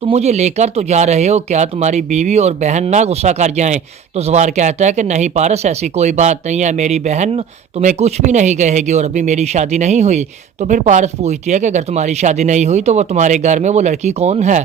تم مجھے لے کر تو جا رہے ہو، کیا تمہاری بیوی اور بہن نہ غصہ کر جائیں؟ تو زوار کہتا ہے کہ نہیں پارس، ایسی کوئی بات نہیں ہے، میری بہن تمہیں کچھ بھی نہیں کہے گی اور ابھی میری شادی نہیں ہوئی۔ تو پھر پارس پوچھتی ہے کہ اگر تمہاری شادی نہیں ہوئی تو وہ تمہارے گھر میں وہ لڑکی کون ہے؟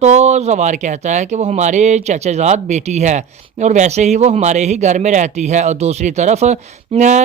تو زوار کہتا ہے کہ وہ ہمارے چچا زاد بیٹی ہے اور ویسے ہی وہ ہمارے ہی گھر میں رہتی ہے۔ اور دوسری طرف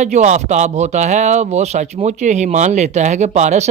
جو آفتاب ہوتا ہے وہ سچ مچ ہی مان لیتا ہے کہ پارس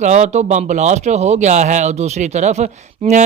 کا تو بم بلاسٹ ہو گیا ہے۔ اور دوسری طرف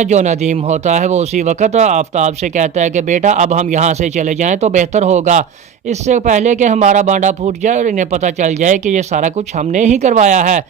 جو ندیم ہوتا ہے وہ اسی وقت آفتاب سے کہتا ہے کہ بیٹا اب ہم یہاں سے چلے جائیں تو بہتر ہوگا، اس سے پہلے کہ ہمارا بانڈا پھوٹ جائے اور انہیں پتہ چل جائے کہ یہ سارا کچھ ہم نے ہی کروایا ہے۔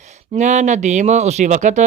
ندیم اسی وقت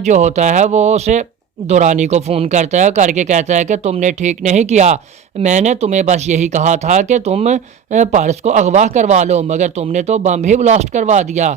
جو ہوتا ہے وہ اسے دورانی کو فون کرتا ہے، کر کے کہتا ہے کہ تم نے ٹھیک نہیں کیا، میں نے تمہیں بس یہی کہا تھا کہ تم پارس کو اغوا کروا لو، مگر تم نے تو بم ہی بلاسٹ کروا دیا۔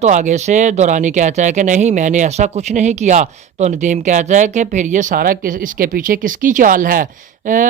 تو آگے سے دورانی کہتا ہے کہ نہیں میں نے ایسا کچھ نہیں کیا۔ تو ندیم کہتا ہے کہ پھر یہ سارا اس کے پیچھے کس کی چال ہے؟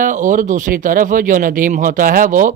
اور دوسری طرف جو ندیم ہوتا ہے وہ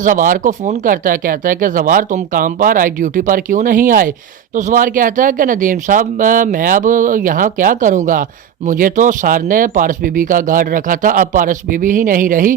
زوار کو فون کرتا ہے، کہتا ہے کہ زوار تم کام پر آج ڈیوٹی پر کیوں نہیں آئے؟ تو زوار کہتا ہے کہ ندیم صاحب میں اب یہاں کیا کروں گا، مجھے تو سر نے پارس بی بی کا گارڈ رکھا تھا، اب پارس بی بی ہی نہیں رہی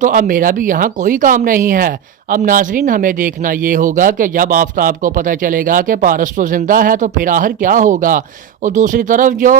تو اب میرا بھی یہاں کوئی کام نہیں ہے۔ اب ناظرین ہمیں دیکھنا یہ ہوگا کہ جب آفتاب کو پتہ چلے گا کہ پارس تو زندہ ہے تو پھر آخر کیا ہوگا۔ اور دوسری طرف جو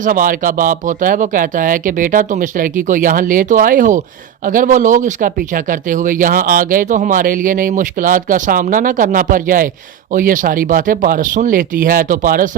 زوار کا باپ ہوتا ہے وہ کہتا ہے کہ بیٹا تم اس لڑکی کو یہاں لے تو آئے ہو، اگر وہ لوگ اس کا پیچھا کرتے ہوئے یہاں آ گئے تو ہمارے لیے نئی مشکلات کا سامنا نہ کرنا پڑ جائے۔ اور یہ ساری باتیں پارس سن لیتی ہے تو پارس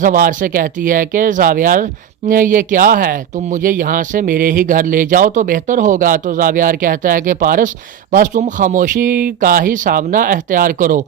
زوار سے کہتی ہے کہ زاویار یہ کیا ہے، تم مجھے یہاں سے میرے ہی گھر لے جاؤ تو بہتر ہوگا۔ تو زاویار کہتا ہے کہ پارس بس تم خاموشی کا ہی سامنا اختیار کرو،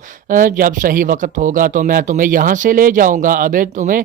جب صحیح وقت ہوگا تو میں تمہیں یہاں سے لے جاؤں گا، ابھی تمہیں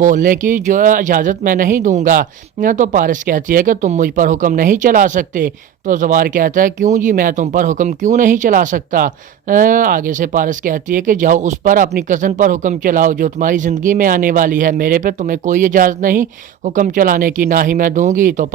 بولنے کی جو اجازت میں نہیں دوں گا۔ تو پارس کہتی ہے کہ تم مجھ پر حکم نہیں چلا سکتے۔ تو زوار کہتا ہے کیوں جی، میں تم پر حکم کیوں نہیں چلا سکتا؟ آگے سے پارس کہتی ہے کہ جاؤ اس پر اپنی کزن پر حکم چلاؤ جو تمہاری زندگی میں آنے والی ہے، میرے پہ تمہیں کوئی اجازت نہیں حکم چلانے کی، نہ ہی میں دوں گی۔ تو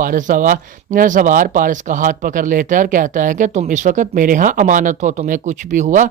زوار پارس کا ہاتھ پکڑ لیتا ہے اور کہتا ہے کہ تم اس وقت میرے ہاں امانت ہو، تمہیں کچھ بھی ہوا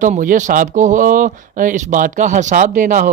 تو مجھے صاحب کو اس بات کا حساب دینا ہوگا۔